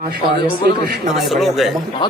आषाढ श्रीकृष्णाय नमः।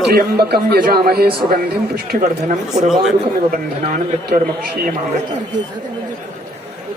त्र्यंबकं यजामहे सुगंधिं पुष्टिवर्धनम् उर्वारुकमिव बन्धनान् मृत्युर्मुक्षीयमामृतात्।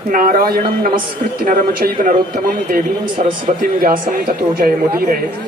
नारायणं नमस्कृत्य नरं चैव नरोत्तमं देवीं सरस्वतीं व्यासं ततो जयमुदीरयेत्।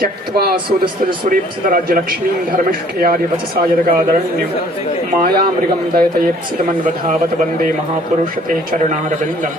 त्यक्त्वा सुदस्तजसुरेप्सितराज्यलक्ष्मीं धर्मिष्ठयार्यवचसा यदगादरण्यं मायामृगं दयतयेप्सितमन्वधावत वन्दे महापुरुषते चरणारविन्दम्।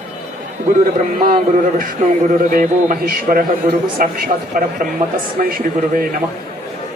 गुरुर्ब्रह्मा गुरुर्विष्णु गुरुर्देवो महेश्वरः गुरुः साक्षात् परब्रह्म तस्मै श्री गुरुवे नमः।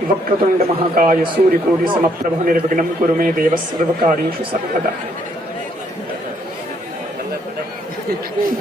वक्रतुंड महाकाय सूर्यकोटि समप्रभ निर्विघ्नं कुरु मे देव सर्वकार्येषु सर्वदा।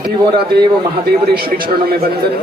देवोरा देव महादेव रे श्री चरणों में वंदन।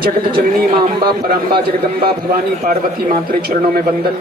जगत जननी मां अम्बा परम्बा जगदम्बा भवानी पार्वती मातरे चरणों में वंदन।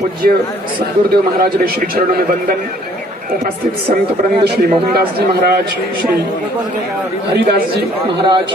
पूज्य सद्गुरुदेव महाराज रे श्री चरणों में वंदन। उपस्थित संत वृंद श्री मोहनदास जी महाराज, श्री हरिदास जी महाराज,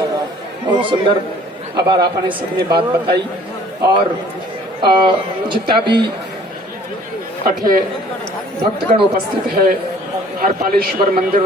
बहुत सुंदर आभार आपने सबने बात बताई। और जितना भी अठे भक्तगण उपस्थित है, हरपालेश्वर मंदिर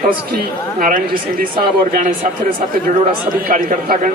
ट्रस्टी नारायण जी सिंधी साहब और गाने साथे साथे जुड़ोड़ा सभी कार्यकर्तागण,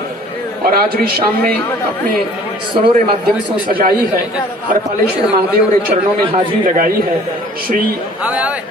और आज भी शाम में अपने सरोरे माध्यम से सजाई है हरपालेश्वर महादेव रे चरणों में हाजिरी लगाई है। श्री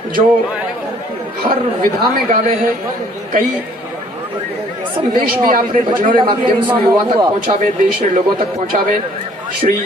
जो हर विधा में गावे है, कई संदेश भी आपने भजनों के माध्यम से युवा तक पहुंचावे, देश के लोगों तक पहुंचावे। श्री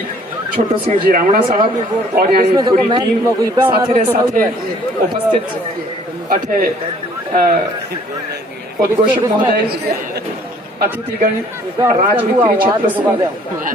छोटू सिंह जी रावणा साहब और यानी पूरी टीम साथे साथे उपस्थित अठे उद्घोषक महोदय, अतिथिगण, राजनीति क्षेत्र से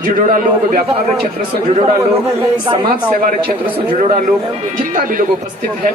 जुड़ोड़ा लोग, व्यापार क्षेत्र से जुड़ोड़ा लोग, समाज सेवा क्षेत्र से जुड़ोड़ा लोग, जितना भी लोग उपस्थित है,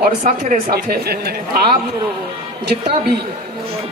और साथे साथे आप जितना भी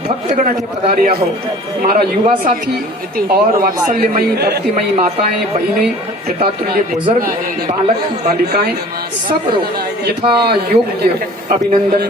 भक्तगण के पधारिया हो, हमारा युवा साथी और वात्सल्यमयी भक्तिमयी माताएं, बहनें, पितातुल्य बुजुर्ग, बालक बालिकाएं, सब लोग यथा योग्य अभिनंदन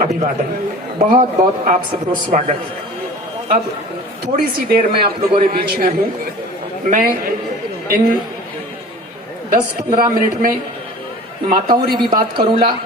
अभिवादन। बहुत बहुत आप सबको स्वागत। अब थोड़ी सी देर में आप लोगों के बीच में हूँ। मैं इन 10-15 मिनट में माताओं री भी बात करूँगा,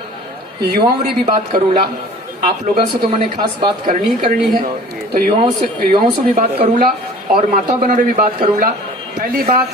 युवाओं री भी बात करूँगा। आप लोगों से तो मैंने खास बात करनी ही करनी है, तो युवाओं से भी बात करूँगा और माता बहनों री भी बात करूँगा। पहली बात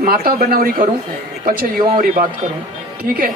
माता बहनों री करूँ, पछे युवाओं री बात करूँ, ठीक है?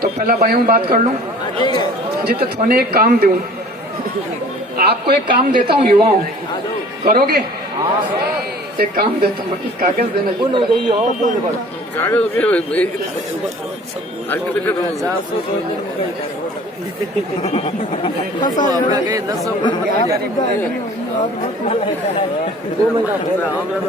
तो पहला भाइयों बात कर लूँ, जितने थोने एक काम दूँ। आपको एक काम देता हूँ, युवाओं करोगे? एक काम देता हूँ, कागज देना।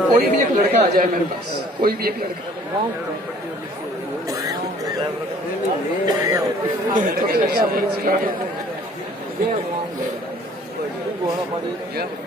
कोई भी एक लड़का आ जाए मेरे पास, कोई भी एक लड़का।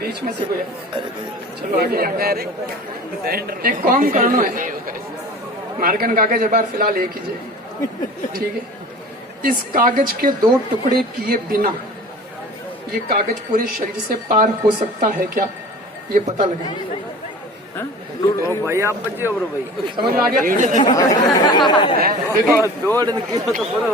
बीच में से कोई, चलो आगे। एक काम करना है, मार्कन कागज बार फिलहाल एक ही है, ठीक है? इस कागज के 2 टुकड़े किए बिना ये कागज पूरे शरीर से पार हो सकता है क्या, ये पता लगा। भाई आप बच्चे हो भाई, समझ में आ गया?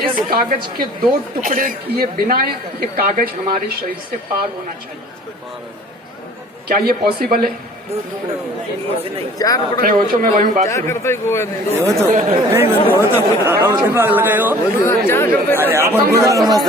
इस कागज के 2 टुकड़े किए बिना ये कागज हमारे शरीर से पार होना चाहिए। क्या ये पॉसिबल है? ओचो में वही बात करूं।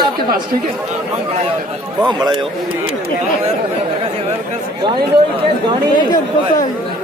आपके पास, ठीक है?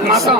माता,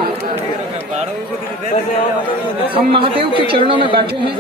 हम महादेव के चरणों में बैठे हैं।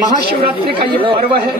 महाशिवरात्रि का ये पर्व है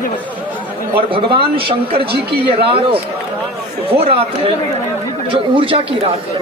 और भगवान शंकर जी की ये रात वो रात है जो ऊर्जा की रात है।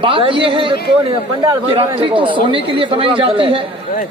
बात यह है कि रात्रि तो सोने के लिए बनाई जाती है,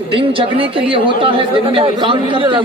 दिन जगने के लिए होता है, दिन में हम काम करते हैं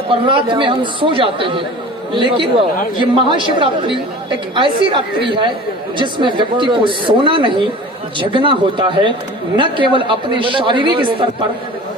और रात में हम सो जाते हैं। लेकिन ये महाशिवरात्रि एक ऐसी रात्रि है जिसमें व्यक्ति को सोना नहीं, जगना होता है। न केवल अपने शारीरिक स्तर पर,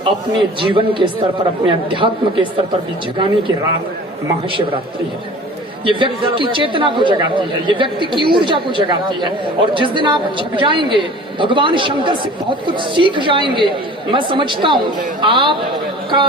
अपने जीवन के स्तर पर, अपने अध्यात्म के स्तर पर भी जगाने की रात महाशिवरात्रि है। ये व्यक्ति की चेतना को जगाती है, ये व्यक्ति की ऊर्जा को जगाती है। और जिस दिन आप जग जाएंगे, भगवान शंकर से बहुत कुछ सीख जाएंगे। मैं समझता हूँ आपका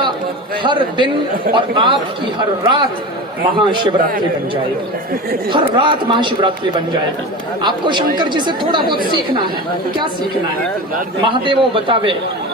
हर दिन और आपकी हर रात महाशिवरात्रि बन जाएगी, हर रात महाशिवरात्रि बन जाएगी। आपको शंकर जी से थोड़ा बहुत सीखना है। क्या सीखना है? महादेव वो बतावे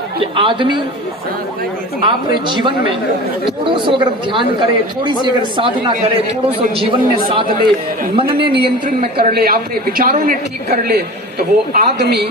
कि आदमी आपरे जीवन में थोड़ो सो अगर ध्यान करे, थोड़ी सी अगर साधना करे, थोड़ो सो जीवन में साध ले, मन ने नियंत्रण में कर ले, आपरे विचारों ने ठीक कर ले, तो वो आदमी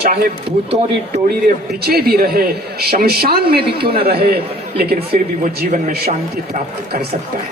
चाहे भूतों की टोड़ी रे पीछे भी रहे, शमशान में भी क्यों न रहे, लेकिन फिर भी वो जीवन में शांति प्राप्त कर सकता है।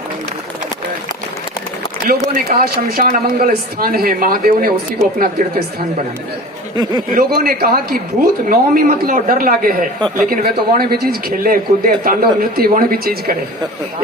लोगों ने कहा शमशान अमंगल स्थान है, महादेव ने उसी को अपना तीर्थ स्थान बना लिया। लोगों ने कहा कि भूत नौमी मतलब डर लागे है, लेकिन वे तो वोने भी चीज खेले कूदे तांडव नृत्य वोने भी चीज करे।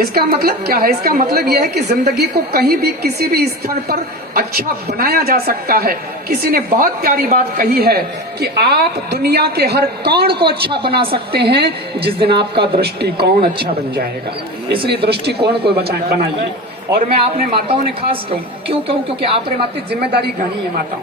इसका मतलब क्या है? इसका मतलब यह है कि जिंदगी को कहीं भी किसी भी स्थान पर अच्छा बनाया जा सकता है। किसी ने बहुत प्यारी बात कही है कि आप दुनिया के हर कोण को अच्छा बना सकते हैं जिस दिन आपका दृष्टिकोण अच्छा बन जाएगा। इसलिए दृष्टिकोण को बनाइए। और मैं आपने माताओं ने खास क्यों कहूं? क्योंकि आपरे माते जिम्मेदारी घनी है। माताओं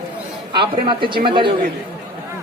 आपरे माते जिम्मेदारी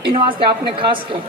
इन वास्ते आपने खास क्यों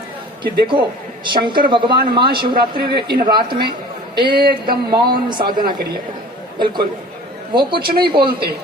कि देखो शंकर भगवान महाशिवरात्रि इन रात में एकदम मौन साधना करिए। बिल्कुल वो कुछ नहीं बोलते,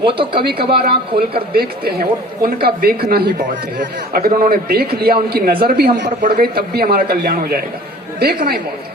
वो तो कभी कभार आंख खोलकर देखते हैं और उनका देखना ही बहुत है। अगर उन्होंने देख लिया, उनकी नजर भी हम पर पड़ गई, तब भी हमारा कल्याण हो जाएगा। देखना ही बहुत है।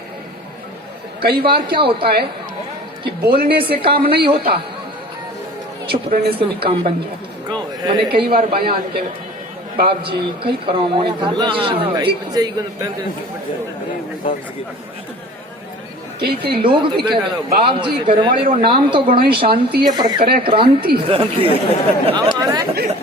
कई बार क्या होता है कि बोलने से काम नहीं होता, चुप रहने से भी काम बन जाता। मैंने कई बार बयान के बाप जी कई करो मोनी कई लोग भी कहते हैं बाप जी घरवाली रो नाम तो गणो ही शांति है पर करे क्रांति।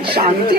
शांति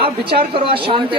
आप विचार करो, आज शांति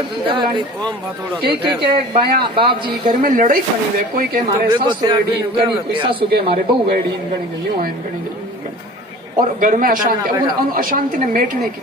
के बाप जी घर में लड़ाई खड़ी हुई, कोई के मारे सासू के मारे बहू गई और घर में अशांति। अशांति ने मेटने की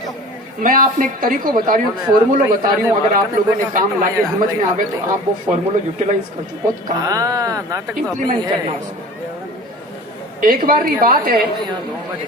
मैं आपने एक तरीको बता रही हूँ, फॉर्मूला बता रही हूँ। अगर आप लोगों ने काम लाके समझ में आवे तो आप वो फॉर्मूला यूटिलाइज कर चुके, बहुत काम इम्प्लीमेंट करना उसको। एक बार की बात है,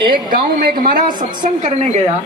एक गांव में एक महाराज सत्संग करने गया,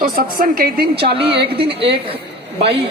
तो सत्संग के दिन चाली एक दिन एक बाई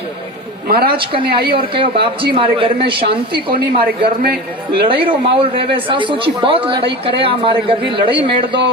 महाराज कने आई और कहो बाप जी मारे घर में शांति कोनी, मारे घर में लड़ाई रो माहौल रहे, सासू जी बहुत लड़ाई करे, हमारे घर की लड़ाई मेड़ दो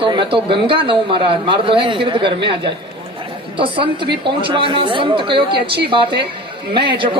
तो मैं तो गंगा न हूं महाराज, मार दो है गिरद घर में आ जाए। तो संत भी पहुंचवाना, संत कहो कि अच्छी बात है, मैं जो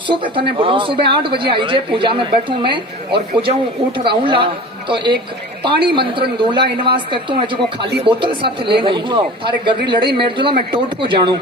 सुबह थने बोलूं सुबह 8 बजे आई जे पूजा में बैठू मैं और पूजा उठ रहूं ला, तो एक पानी मंत्रन दूला इन वास्ते तू है जो खाली बोतल साथ ले गई, थारे गरी लड़ाई मेर दूला मैं टोट को जानू।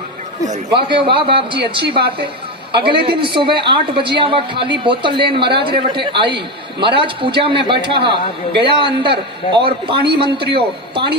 वाह के वाह बाप जी अच्छी बात है। अगले दिन सुबह 8 बजे वह खाली बोतल लेन महाराज रे बटे आई। महाराज पूजा में बैठा हा, गया अंदर और पानी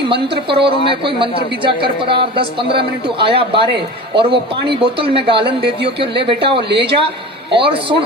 मंत्र पर और उन्हें कोई मंत्र बीजा कर पर 10-15 मिनट आया बारे और वो पानी बोतल में गालन दे दियो क्यों ले बेटा वो ले जा और सुन,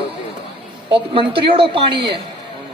और मंत्रियोड़ो पानी है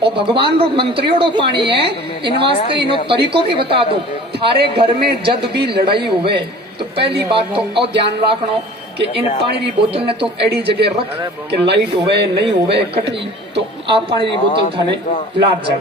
और भगवान रो मंत्रियोड़ो पानी है। इन वास्ते इनो तरीको भी बता दूं, थारे घर में जब भी लड़ाई हुए तो पहली बात तो और ध्यान रखना कि इन पानी की बोतल ने तो एडी जगह रख कि लाइट हुए नहीं हुए कटी तो आप पानी की बोतल थाने लाद जाए,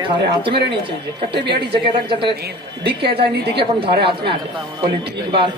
थारे हाथ में रहनी चाहिए। कटे भी एडी जगह रख जटे दिखे जाए नहीं दिखे पर थारे हाथ में आ जाए। बोले ठीक बात।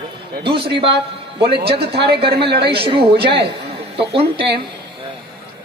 दूसरी बात बोले जब थारे घर में लड़ाई शुरू हो जाए तो उन टाइम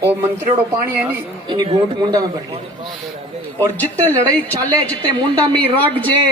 वो मंत्रियोड़ो पानी है नी इनी घूंट मुंडा में भर ली और जितने लड़ाई चाले जितने मुंडा में राग जे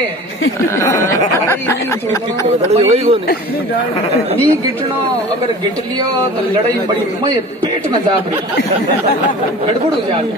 नी गिटनो, अगर गिट लियो तो लड़ाई बड़ी मजे पेट में जा गड़बड़ हो जाती।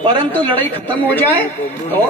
परंतु लड़ाई खत्म हो जाए तो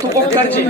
तू वो कर जी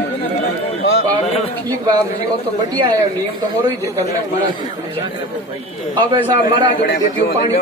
ठीक बाप जी वो तो बढ़िया है, नियम तो हो रही है। अब ऐसा महाराज ने देती हूँ पानी,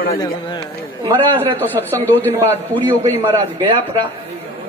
महाराज रे तो सत्संग 2 दिन बाद पूरी हो गई, महाराज गया पड़ा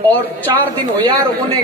और 4 दिन हो यार उन्हें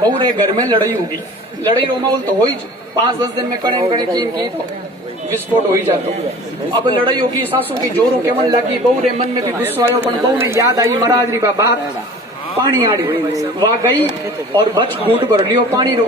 बहू रे घर में लड़ाई होगी। लड़ाई रो माहौल तो हो ही 5-10 दिन में कड़े की तो विस्फोट हो ही जाता। अब लड़ाई होगी, सासू की जोरों के मन लगी, बहू रे मन में भी गुस्सा आयो पर बहू ने याद आई महाराज री बात पानी आड़ी वहां गई और बच घूट भर लियो पानी रो।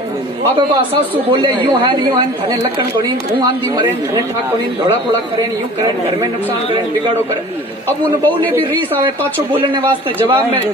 अब बा सासू बोले यूं है थने लकन को नहीं तू आंधी मरे थने ठाक को नहीं धोड़ा पोड़ा करे यूं करे घर में नुकसान करे बिगाड़ो करे। अब उन बहू ने भी रीस आवे पाछो बोलने वास्ते जवाब में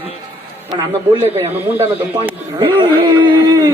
पर हमें बोले गए हमें मुंडा में तो पानी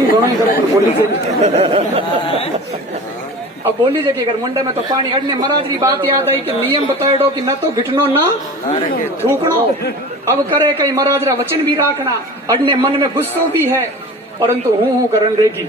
दोनों ही बोली अब बोली जे कि अगर मुंडा में तो पानी अड़ने महाराज री बात याद आई कि नियम बताएडो कि न तो घिटनो ना थूकनो। अब करे कई महाराज रा वचन भी राखना, अड़ने मन में गुस्सो भी है परंतु हूं करन रहेगी।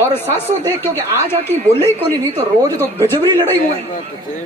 और सासो देख क्योंकि आज आकी बोले ही कोनी, नहीं तो रोज तो गजबरी लड़ाई हुए,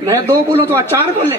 मैं 2 बोलूं तो आज 4 बोले,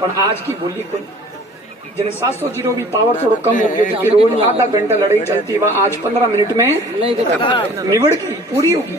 पर आज की बोली कोनी। जिन 700 भी पावर थोड़ा कम हो गया कि रोज आधा घंटा लड़ाई चलती, वह आज 15 मिनट में निबड़ की पूरी होगी।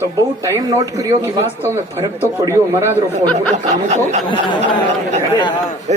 तो बहुत टाइम नोट करियो कि वास्तव में फर्क तो पड़ियो, महाराज रो काम तो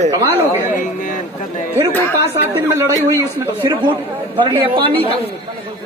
कमाल हो गया। फिर कोई 5-7 दिन में लड़ाई हुई, उसमें तो फिर घूट भर लिया पानी का,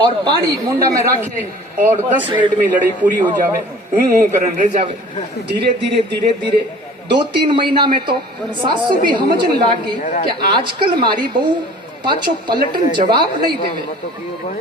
और पानी मुंडा में रखे और 10 मिनट में लड़ाई पूरी हो जावे, हूं करन रह जावे। धीरे धीरे धीरे धीरे 2-3 महीना में तो सासू भी समझने लागी कि आजकल मारी बहू पाछो पलटन जवाब नहीं देवे,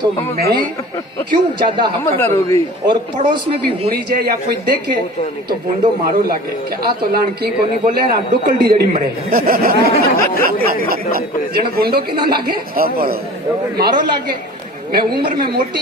तो मैं क्यों ज्यादा समझदार हो गई। और पड़ोस में भी हुई जाए या कोई देखे तो बुंडो मारो लागे कि आ तो लाण की को नहीं बोले ना डुकलडी जड़ी मरे जन बुंडो की ना लागे मारो लागे। मैं उम्र में मोटी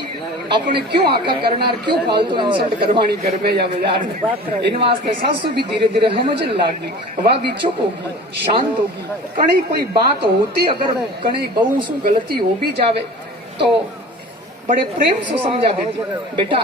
अपने क्यों आका करना, क्यों फालतू इंसल्ट करवानी घर में या बाजार में। इन वास्ते सासू भी धीरे धीरे समझने लगी, वह भी चुप होगी, शांत होगी। कहीं कोई बात होती अगर कहीं बहू से गलती हो भी जावे तो बड़े प्रेम से समझा देती, बेटा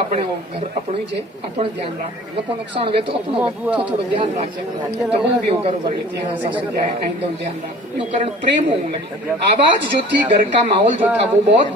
अपने वो घर अपनो ही जे अपन ध्यान रख, नको नुकसान वे तो अपनो थोड़ा ध्यान रखे, तो वो भी वो घर भर लेती है सासू जाए आई दो ध्यान रख नो कारण प्रेम हो लगे। आवाज जो थी घर का माहौल जो था वो बहुत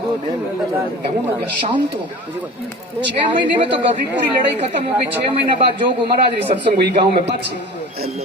डाउन हो गया, शांत हो गया। 6 महीने में तो घर की पूरी लड़ाई खत्म हो गई। 6 महीने बाद जोग महाराज री सत्संग हुई गाँव में, पाछी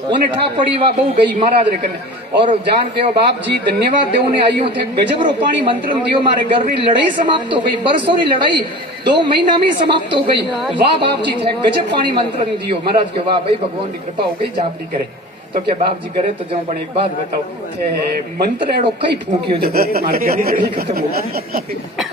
उन्हें ठा पड़ी वह बहु गई महाराज रे कने, और जान के बाप जी धन्यवाद देव ने आइयो थे गजब रो पानी मंत्र दियो, मारे घर की लड़ाई समाप्त हो गई। बरसों की लड़ाई 2 महीना में समाप्त हो गई। वाह बाप जी थे गजब पानी मंत्र दियो महाराज के, वाह भाई भगवान की कृपा हो गई, जापड़ी करे। तो क्या बाप जी करे तो जो एक बात बताओ थे मंत्र एड़ो कई फूकियो जब मारे घर की लड़ाई खत्म हो।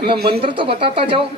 मैं मंत्र तो बताता जाओ,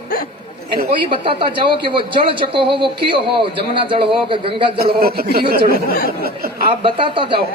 कोई बताता जाओ कि वो जल चको हो, वो कियो हो, जमुना जल हो कि गंगा जल हो कि कियो जल हो, आप बताता जाओ।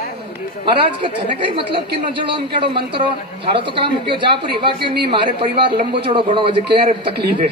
महाराज के थने कई मतलब कि न जड़ो केड़ो मंत्रो थारो तो काम क्यों जापरी वा क्यों नहीं, मारे परिवार लंबो चौड़ो घणो अज क्या तकलीफ है।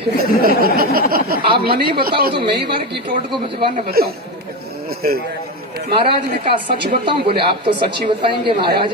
आप मने ही बताओ तो मैं ही मारे की टोट को बचवाने बताऊं। महाराज ने कहा सच बताऊं, बोले आप तो सच ही बताएंगे महाराज।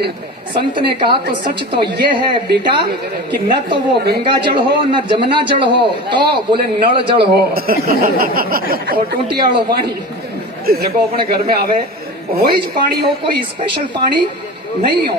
संत ने कहा तो सच तो ये है बेटा कि न तो वो गंगा जल हो न जमुना जल हो, तो बोले नल जल हो और टूटी वालों पानी जो अपने घर में आवे वही पानी हो, कोई स्पेशल पानी नहीं हो।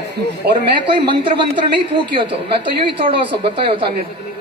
और मैं कोई मंत्र नहीं फूकियो, तो मैं तो यू ही थोड़ा सा बतायो था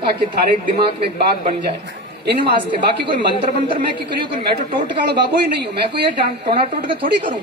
ताकि थारे दिमाग में एक बात बन जाए इन वास्ते। बाकी कोई मंत्र मैं की करियो, मैं तो टोट कालो बाबू ही नहीं हूँ, मैं कोई टोना टोट के थोड़ी करूँ।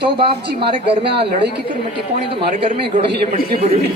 तो बाप जी मारे घर में आ लड़ाई की कर मिट्टी पानी तो मारे घर में ही गड़ो ये मिट्टी बुरी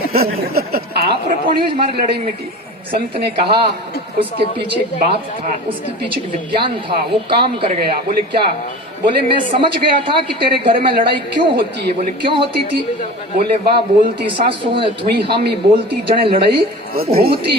आप पानी हो मारे लड़ाई मिट्टी। संत ने कहा उसके पीछे एक बात था, उसके पीछे एक विज्ञान था, वो काम कर गया। बोले क्या? बोले मैं समझ गया था कि तेरे घर में लड़ाई क्यों होती है। बोले क्यों होती थी? बोले वाह बोलती सासू थुई हामी बोलती जने लड़ाई होती,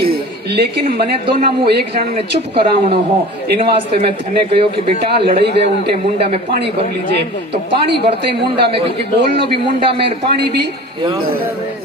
लेकिन मने दोना मुंह एक जन ने चुप करावनो हो। इन वास्ते मैं थने कहो कि बेटा लड़ाई वे उनके मुंडा में पानी भर लीजिए। तो पानी भरते मुंडा में, क्योंकि बोलनो भी मुंडा में पानी भी,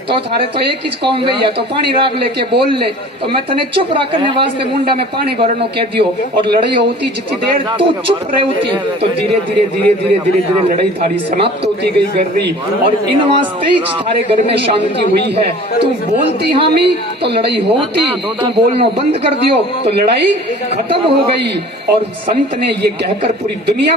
तो थारे तो एक ही कौम गई है तो पानी राग लेके बोल ले। तो मैं थने चुप रखने वास्ते मुंडा में पानी भरनो कह दियो। और लड़ाई होती जितनी देर तू चुप रहती तो धीरे धीरे लड़ाई थारी समाप्त होती गई कर रही। और इन वास्ते ही थारे घर में शांति हुई है। तुम बोलती हामी तो लड़ाई होती, तुम बोलना बंद कर दियो तो लड़ाई खत्म हो गई। और संत ने ये कहकर पूरी दुनिया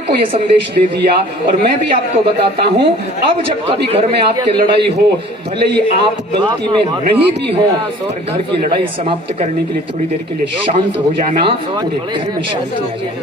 को ये संदेश दे दिया। और मैं भी आपको बताता हूँ, अब जब कभी घर में आपके लड़ाई हो, भले ही आप गलती में नहीं भी हो, पर घर की लड़ाई समाप्त करने के लिए थोड़ी देर के लिए शांत हो जाना, पूरे घर में शांति आ जाए।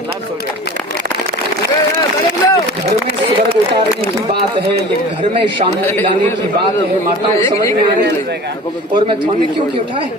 घर में स्वर्ग उतारने की बात है, ये घर में शांति लाने की बात है। माताओं समझ में आ रही है? और मैं थाने क्यों उठाए?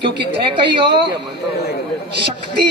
क्योंकि थे कही हो शक्ति।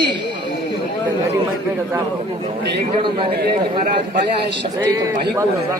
एक जन मान गया कि महाराज बाया है शक्ति, तो भाई को है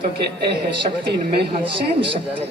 तो के ए है शक्ति में हाँ सहन शक्ति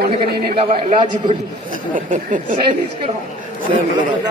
मन का नहीं लाजी बोली सहन करो।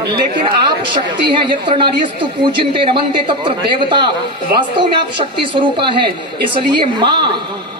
लेकिन आप शक्ति हैं। यत्र नार्यस्तु पूजन्ते नमन्ते तत्र देवता। वास्तव में आप शक्ति स्वरूपा हैं। इसलिए माँ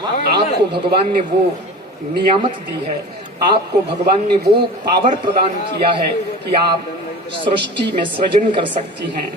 आपको भगवान ने वो नियामत दी है। आपको भगवान ने वो पावर प्रदान किया है कि आप सृष्टि में सृजन कर सकती हैं।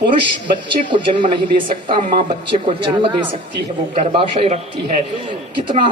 पुरुष बच्चे को जन्म नहीं दे सकता, माँ बच्चे को जन्म दे सकती है, वो गर्भाशय रखती है। कितना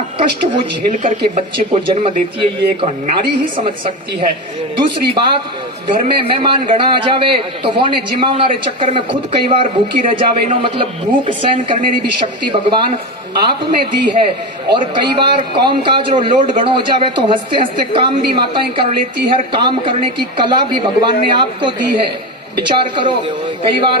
कष्ट वो झेल करके बच्चे को जन्म देती है, ये एक नारी ही समझ सकती है। दूसरी बात, घर में मेहमान गणा आ जावे तो वो ने जिमावना रे चक्कर में खुद कई बार भूखी रह जावे। इनो मतलब भूख सहन करने की भी शक्ति भगवान आप में दी है। और कई बार काम काज रो लोड गणो हो जावे तो हंसते हंसते काम भी माताएं कर लेती है। काम करने की कला भी भगवान ने आपको दी है। विचार करो, कई बार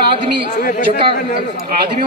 आदमियों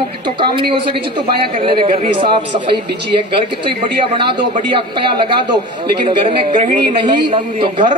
की तो काम नहीं हो सके जो तो बाया कर ले, घर की साफ सफाई बिची है, घर की तो बढ़िया बना दो, बढ़िया पया लगा दो, लेकिन घर में गृहिणी नहीं तो घर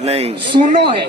नहीं सुनो है।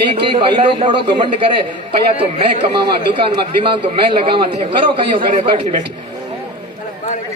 एक भाई लोग बड़ो घमंड करे, पया तो मैं कमावा, दुकान में दिमाग तो मैं लगावा, थे करो कहीं करे बैठी बैठी।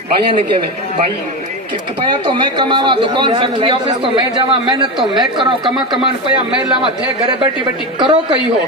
भाइया ने कहे भाई पया तो मैं कमावा, दुकान फैक्ट्री ऑफिस तो मैं जावा, मेहनत तो मैं करो, कमान पया मैं लावा, थे घरे बैठी बैठी करो कही हो।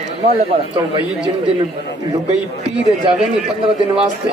तो वही जिन दिन लुगाई पी रे जावे नहीं 15 दिन वास्ते,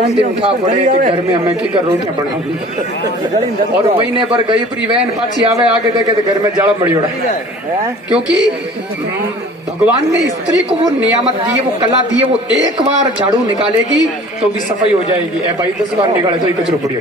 उन दिन उठा पड़े कि घर में हमें की कर रोटियां बनाऊंगी। और महीने पर गई प्री वैन पाची आवे, आगे देखे तो घर में जाड़ा पड़ी उड़ा। क्योंकि भगवान ने स्त्री को वो नियामत दी है, वो कला दी है। वो एक बार झाड़ू निकालेगी तो भी सफाई हो जाएगी। ए भाई 10 बार निकाले तो ही कचरो पड़ी,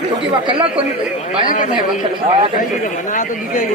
क्योंकि वह कला को बाया करना है।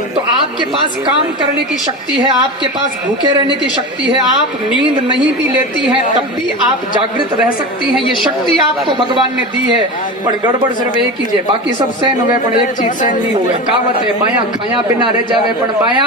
तो आपके पास काम करने की शक्ति है, आपके पास भूखे रहने की शक्ति है, आप नींद नहीं भी लेती हैं तब भी आप जागृत रह सकती हैं। ये शक्ति आपको भगवान ने दी है। पर गड़बड़ सिर्फ एक ही है, बाकी सब सहन हुए पर एक चीज सहन नहीं हुए। कहावत है बाया खाया बिना रह जावे, पर बाया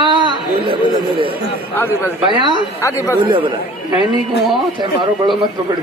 है नहीं को थे मारो बड़ो मत पकड़।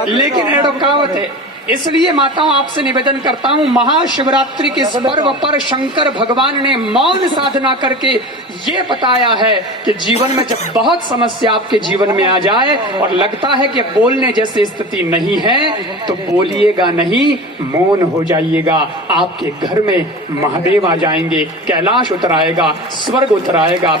लेकिन एडो कहावत है, इसलिए माताओं आपसे निवेदन करता हूँ, महाशिवरात्रि के इस पर्व पर शंकर भगवान ने मौन साधना करके ये बताया है कि जीवन में जब बहुत समस्या आपके जीवन में आ जाए और लगता है कि बोलने जैसी स्थिति नहीं है तो बोलिएगा नहीं, मौन हो जाइएगा। आपके घर में महादेव आ जाएंगे, कैलाश उतर आएगा, स्वर्ग उतर आएगा।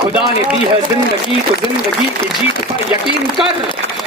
खुदा ने दी है जिंदगी तो जिंदगी की जीत पर यकीन कर।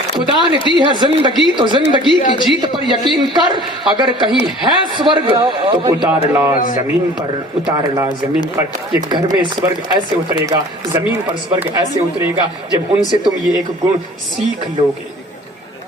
खुदा ने दी है जिंदगी तो जिंदगी की जीत पर यकीन कर। अगर कहीं है स्वर्ग तो उतार ला जमीन पर, उतार ला जमीन पर। ये घर में स्वर्ग ऐसे उतरेगा, जमीन पर स्वर्ग ऐसे उतरेगा जब उनसे तुम ये एक गुण सीख लोगे।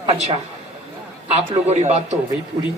अच्छा, आप लोगों की बात तो हो गई पूरी।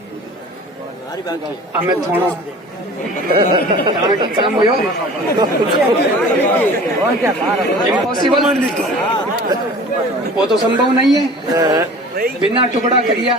हमें थोड़ा काम हो इम्पॉसिबल, वो तो संभव नहीं है। बिना टुकड़ा करिया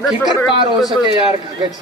किकर पार हो सके यार कागज।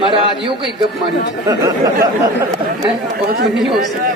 महाराज यूं कोई गप मारी वो तो नहीं हो सके,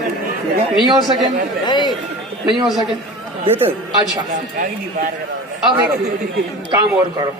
नहीं हो सके, नहीं हो सके। अच्छा, अब एक काम और करो,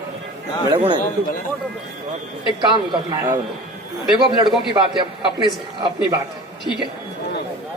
एक काम करना है। देखो अब लड़कों की बात है, अपनी बात है, ठीक है।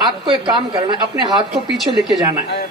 आपको एक काम करना है, अपने हाथ को पीछे लेके जाना है,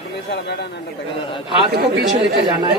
हाथ को पीछे लेके जाना है,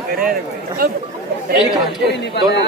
एक हाथ को, दोनों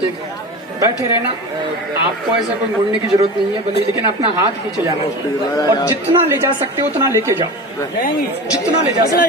ठीक बैठे रहना। आपको ऐसा कोई मुड़ने की जरूरत नहीं है भले, लेकिन अपना हाथ पीछे जाना है और जितना ले जा सकते हो उतना लेके जाओ, जितना ले जा सकते हो।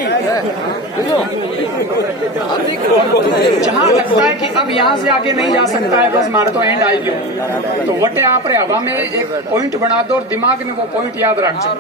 जहाँ लगता है कि अब यहाँ से आगे नहीं जा सकता है, बस मार तो एंड आएगी, तो वटे आप रे हवा में एक पॉइंट बना दो और दिमाग में वो पॉइंट याद रख जाओ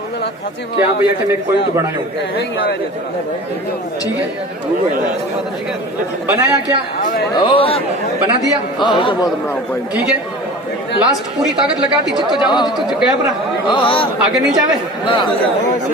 कि हाँ भैया तुम एक पॉइंट बनाओ, ठीक है। बनाया क्या? बना दिया, ठीक है। लास्ट पूरी ताकत लगा दी, जितो जाओ जितो गैप रहा, आगे नहीं जावे,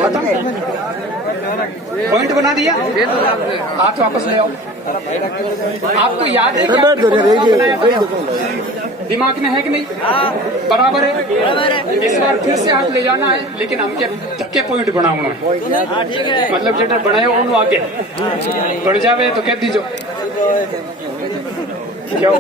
खत्म। पॉइंट बना दिया, हाथ वापस ले आओ। आपको याद है क्या? दिमाग में है कि नहीं? बराबर है। इस बार फिर से हाथ ले जाना है, लेकिन हमके धक्के पॉइंट बनाना है। मतलब जेटा बनाए उन आगे बढ़ जावे तो कह दीजो जाओ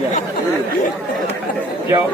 जाओ,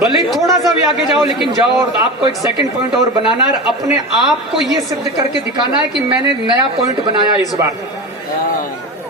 भले थोड़ा सा भी आगे जाओ लेकिन जाओ। और आपको एक सेकंड पॉइंट और बनाना है, अपने आप को ये सिद्ध करके दिखाना है कि मैंने नया पॉइंट बनाया इस बार।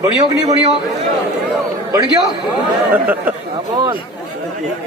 बढ़ियो कि नहीं बढ़ियो? बढ़ गयो?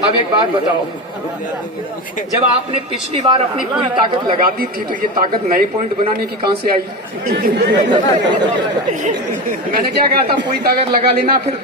अब एक बात बताओ, जब आपने पिछली बार अपनी पूरी ताकत लगा दी थी तो ये ताकत नए पॉइंट बनाने की कहां से आई? मैंने क्या कहा था? पूरी ताकत लगा लेना, फिर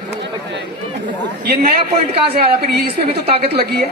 ये नया पॉइंट कहां से आया? फिर इसमें भी तो ताकत लगी है।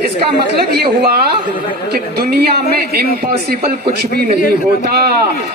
इसका मतलब ये हुआ कि दुनिया में इम्पॉसिबल कुछ भी नहीं होता।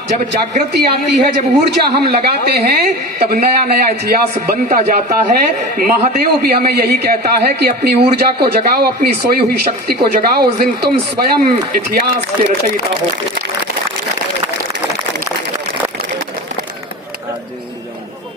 जब जागृति आती है, जब ऊर्जा हम लगाते हैं, तब नया नया इतिहास बनता जाता है। महादेव भी हमें यही कहता है कि अपनी ऊर्जा को जगाओ, अपनी सोई हुई शक्ति को जगाओ, उस दिन तुम स्वयं इतिहास के रचयिता होगे।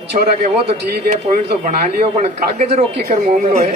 छोरा के वो तो ठीक है, पॉइंट तो बना लियो, पर कागज रोकी कर मामलो है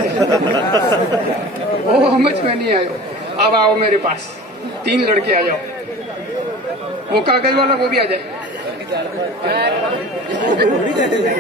वो समझ में नहीं आयो। अब आओ मेरे पास, 3 लड़के आ जाओ, वो कागज वाला वो भी आ जाए।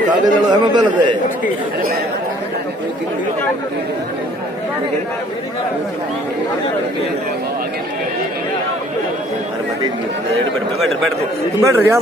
कागज वाला हमें पहले बैठ गया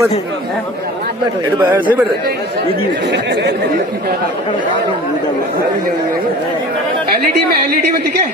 एलईडी में दिखे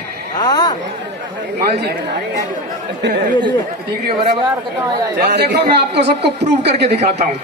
माल जी दिख रही हो बराबर। अब देखो मैं आपको सबको प्रूव करके दिखाता हूँ,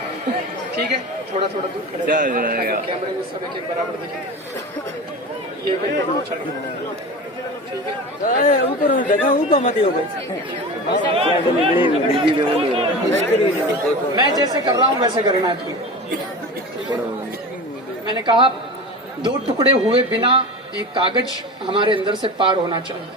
ठीक है? थोड़ा थोड़ा दूर खड़े कैमरे में सब एक बराबर दिखे। ये ठीक है, ऊपर जगह ऊपर मत हो मैं जैसे कर रहा हूँ वैसे करना है। मैंने कहा 2 टुकड़े हुए बिना एक कागज हमारे अंदर से पार होना चाहिए।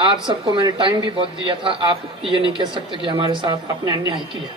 आप सबको मैंने टाइम भी बहुत दिया था, आप ये नहीं कह सकते कि हमारे साथ आपने अन्याय किया,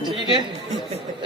ठीक है?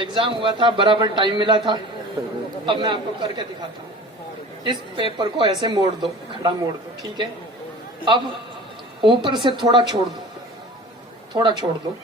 एग्जाम हुआ था, बराबर टाइम मिला था। अब मैं आपको करके दिखाता हूँ। इस पेपर को ऐसे मोड़ दो, खड़ा मोड़ दो, ठीक है? अब ऊपर से थोड़ा छोड़ दो, थोड़ा छोड़ दो,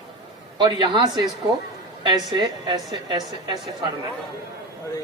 और यहाँ से इसको ऐसे ऐसे ऐसे ऐसे फाड़ना,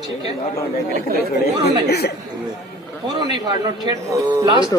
ठीक है? पूरा नहीं फाड़ना, ठेठ लास्ट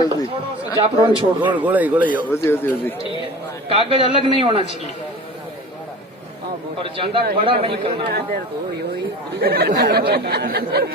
जापरोन छोड़ दो। कागज अलग नहीं होना चाहिए और ज्यादा बड़ा नहीं करना।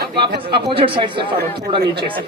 अब वापस अपोजिट साइड से फाड़ो, थोड़ा नीचे से,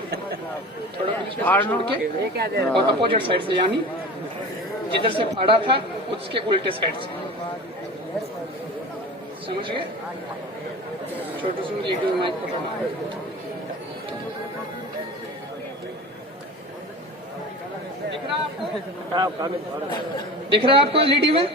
थोड़ा छोड़ के, और अपोजिट साइड से, यानी जिधर से फाड़ा था उसके उल्टे साइड से। समझ गए? छोटू सुन एक माइक पकड़ना। दिख रहा आपको? दिख रहा है आपको एलईडी में?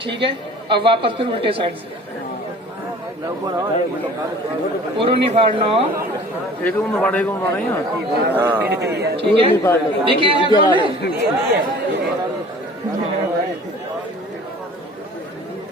ठीक है, अब वापस फिर उल्टे साइड से। पूरा नहीं फाड़ना हो, ठीक है? देखिए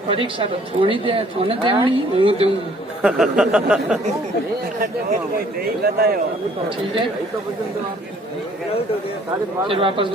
परीक्षा तो थोड़ी दे, थोड़े देवनी हूँ दूँ, ठीक है? फिर वापस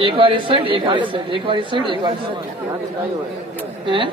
एक बार इस साइड, एक बार इस साइड, एक बार इस साइड, एक बार इस साइड, हैं?